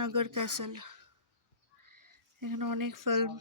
নগর castle, এখানে অনেক film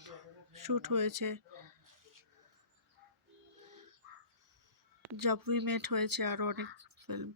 shoot হয়েছে, জব উই মেট হয়েছে, আরো অনেক ফিল্ম।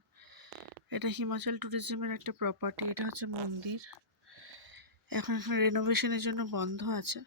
এটা হিমাচল ট্যুরিজমের একটা প্রপার্টি। এটা হচ্ছে মন্দির, এখন এখানে রেনোভেশনের জন্য বন্ধ আছে।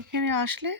এখানে আসলে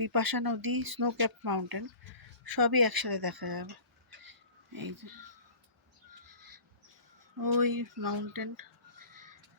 বিপাশা নদী, স্নো ক্যাপ মাউন্টেন সবই একসাথে দেখা যাবে। এই যে ওই মাউন্টেন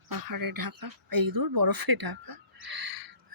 পাহাড়ে ঢাকা, এই দূর বরফে ঢাকা,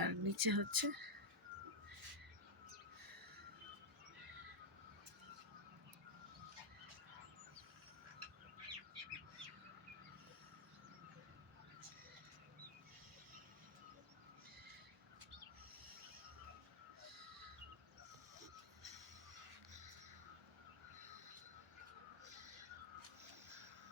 আর নিচে হচ্ছে